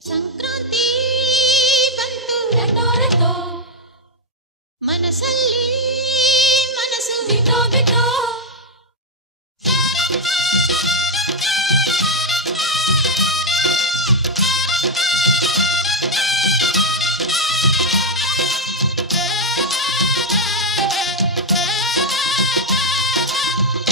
ಸಂಕ್ರಾಂತಿ ಬಂತು ರಟೋ ರಟೋ, ಮನಸ್ಸಲ್ಲಿ ಮನಸ್ಸು ಬಿಟ್ಟೋ ಬಿಟ್ಟೋ.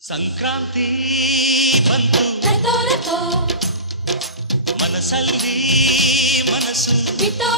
ಸಂಕ್ರಾಂತಿ ಬಂತು ರಟೋ ರಟೋ, ಮನಸ್ಸಲ್ಲಿ ಮನಸ್ಸು ಬಿಟ್ಟೋ